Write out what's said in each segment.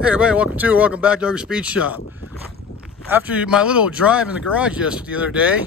Hey everybody, welcome back to Ogre Speed Shop. After my little drive in the garage the other day,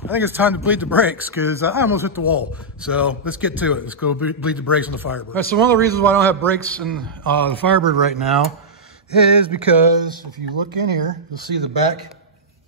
I think it's time to bleed the brakes because I almost hit the wall. So let's get to it. Let's go bleed the brakes on the Firebird. All right, so one of the reasons why I don't have brakes in the Firebird right now is because if you look in here, you'll see the back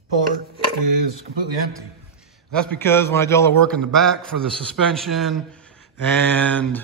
part is completely empty. That's because when I did all the work in the back for the suspension and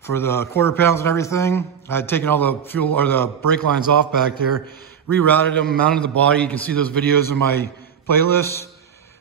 for the quarter pounds and everything, I had taken all the fuel or the brake lines off back there, rerouted them, mounted the body. You can see those videos in my playlist.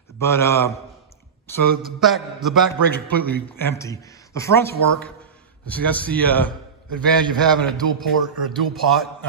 But so the back brakes are completely empty. The fronts work. See, that's the advantage of having a dual port or a dual pot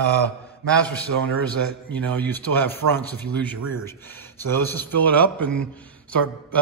master cylinder is that, you know, you still have fronts if you lose your rears. So let's just fill it up and start.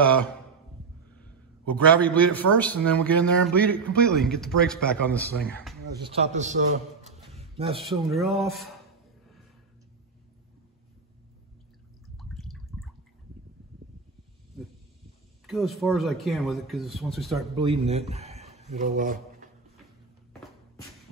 We'll gravity bleed it first, and then we'll get in there and bleed it completely and get the brakes back on this thing. Let's just top this master cylinder off. Go as far as I can with it, because once we start bleeding it, it'll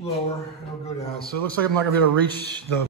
lower, it'll go down. So it looks like I'm not gonna be able to reach the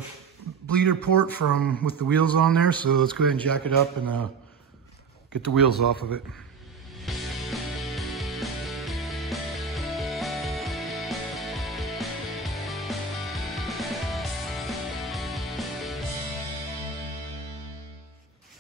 bleeder port from with the wheels on there. So let's go ahead and jack it up and get the wheels off of it.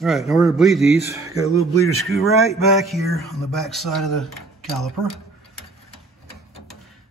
All right, in order to bleed these, got a little bleeder screw right back here on the back side of the caliper.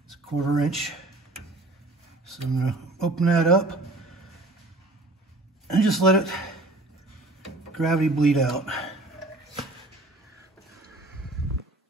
It's a 1/4 inch. So I'm gonna open that up and just let it gravity bleed out.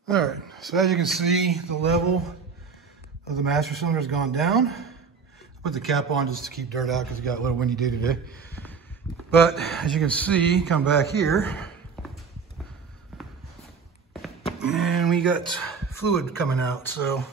All right, so as you can see, the level of the master cylinder has gone down. I put the cap on just to keep dirt out because it got a little windy day today. But as you can see, come back here, and we got fluid coming out. So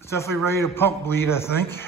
it's definitely ready to pump bleed, I think.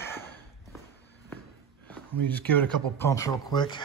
Let me just give it a couple pumps real quick.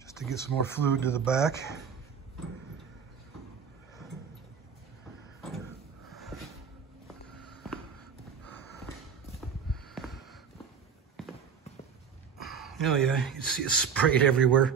Just to get some more fluid to the back. Oh yeah, you can see it sprayed everywhere.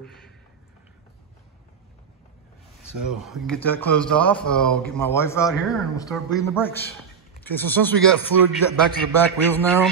So we can get that closed off. I'll get my wife out here and we'll start bleeding the brakes. Okay, so since we got fluid back to the back wheels now,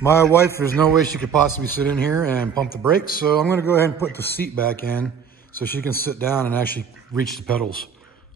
my wife, there's no way she could possibly sit in here and pump the brakes. So I'm gonna go ahead and put the seat back in so she can sit down and actually reach the pedals.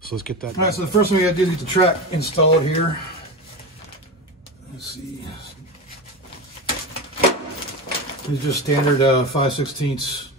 So let's get that done. All right, so the first thing we gotta do is get the track installed here. Let's see. These are just standard 5/16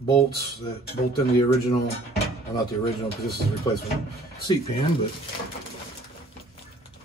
bolts that bolt in the original, well, not the original because this is a replacement seat pan, but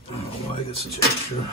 I don't know why I got such extra.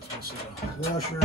That's a washer.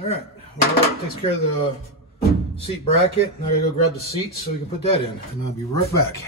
All right, well, that takes care of the seat bracket. Now I gotta go grab the seats so we can put that in, and I'll be right back.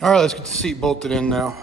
All right, let's get the seat bolted in now.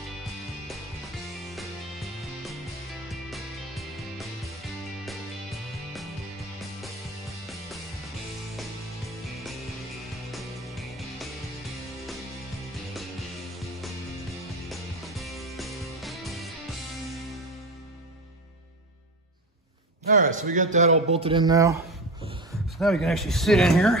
All right, so we got that all bolted in now. So now we can actually sit in here.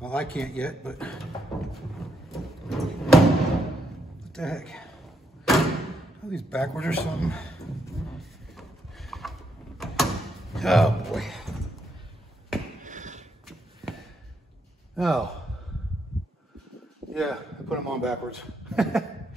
Well, I can't yet, but what the heck? Are these backwards or something? Oh boy. Oh. Yeah, I put them on backwards. But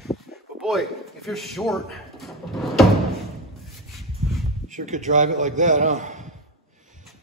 boy, if you're short, sure could drive it like that, huh?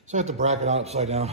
So I have to bracket on upside down.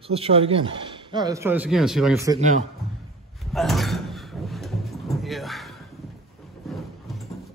So let's try it again. All right, let's try this again and see if I can fit now. Yeah. I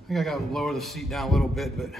think I gotta lower the seat down a little bit, but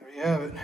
there you have it.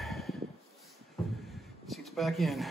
Seat's back in.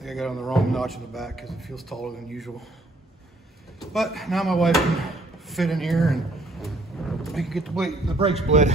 think I got on the wrong notch in the back because it feels taller than usual. But now my wife can fit in here and we can get the brakes bled.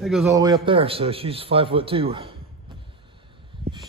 It goes all the way up there, so she's 5'2".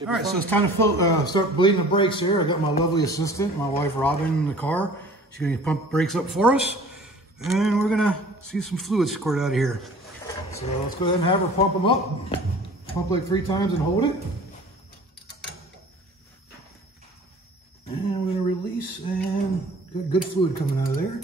All right, so it's time to start bleeding the brakes here. I got my lovely assistant, my wife Robin, in the car. She's gonna pump brakes up for us, and we're gonna see some fluid squirt out of here. So let's go ahead and have her pump them up. Pump like 3 times and hold it. And we're gonna release, and got good fluid coming out of there.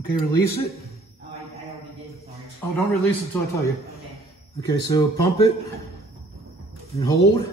Okay, release it. Oh, I already did, sorry. Oh, don't release it until I tell you. Okay. Okay, so pump it and hold.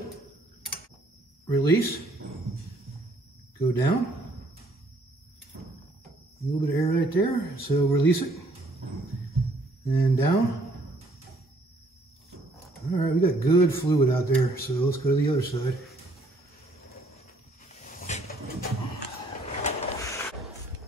Release. Go down. A little bit of air right there, so release it. And down. All right, we got good fluid out there, so let's go to the other side.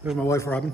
There's my wife, Robin.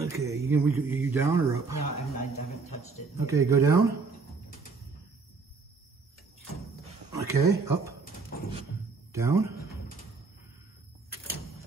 Okay, you down or up? No, I haven't touched it. Okay, go down. Okay, up, down.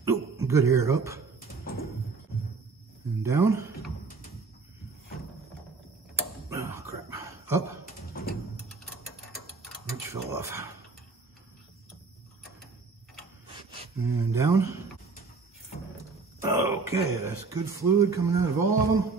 Oh, good air, up and down. Oh crap, up. Which fell off. And down. Okay, that's good fluid coming out of all of them. I'm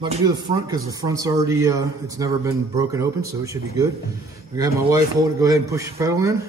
not gonna do the front because the front's already, it's never been broken open, so it should be good. I'm gonna have my wife hold it, go ahead and push the pedal in.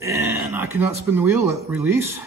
And I cannot spin the wheel, let release.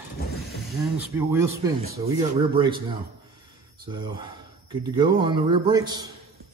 And this wheel spins. So we got rear brakes now. So good to go on the rear brakes.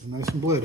Nice and bled.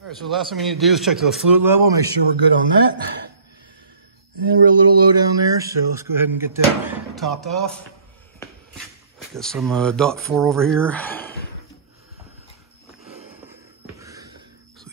All right, so the last thing we need to do is check the fluid level, make sure we're good on that. And we're a little low down there, so let's go ahead and get that topped off. Got some .4 over here. So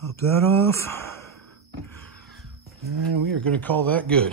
top that off. And we are going to call that good.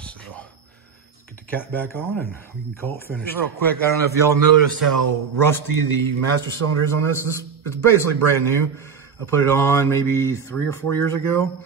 So let's get the cat back on and we can call it finished. Real quick, I don't know if y'all noticed how rusty the master cylinder is on this. It's basically brand new. I put it on maybe 3 or 4 years ago.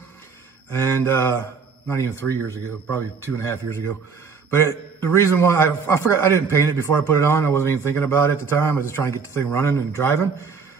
And not even 3 years ago, probably 2.5 years ago. But the reason why, I forgot, I didn't paint it before I put it on. I wasn't even thinking about it at the time. I was just trying to get the thing running and driving.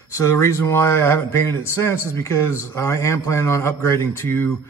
So the reason why I haven't painted it since is because I am planning on upgrading to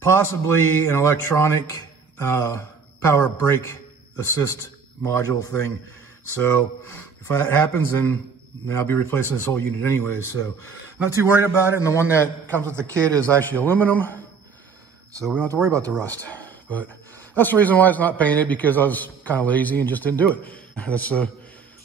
possibly an electronic power brake assist module thing. So if that happens, then I'll be replacing this whole unit anyway. So not too worried about it. And the one that comes with the kit is actually aluminum. So we don't have to worry about the rust. But that's the reason why it's not painted, because I was kind of lazy and just didn't do it. That's the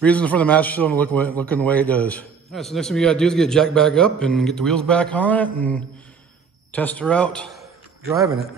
reason for the master cylinder looking the way it does. All right, so next thing we gotta do is get it jacked back up and get the wheels back on it and test her out driving it.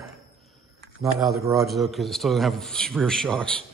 Not out of the garage though, because it still doesn't have rear shocks.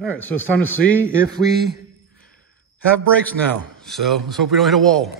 All right, so it's time to see if we have brakes now. So let's hope we don't hit a wall.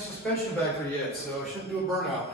Suspension back there yet, so I shouldn't do a burnout.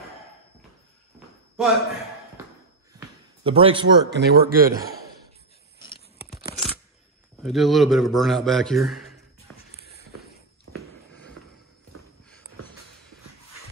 But the brakes work, and they work good. I did a little bit of a burnout back here.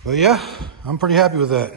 But yeah, I'm pretty happy with that.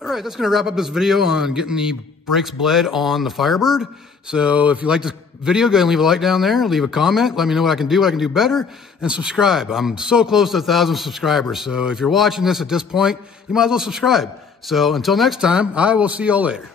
All right, that's gonna wrap up this video on getting the brakes bled on the Firebird. So if you like this video, go ahead and leave a like down there, leave a comment, let me know what I can do better, and subscribe. I'm so close to 1,000 subscribers, so if you're watching this at this point, you might as well subscribe. So until next time, I will see y'all later.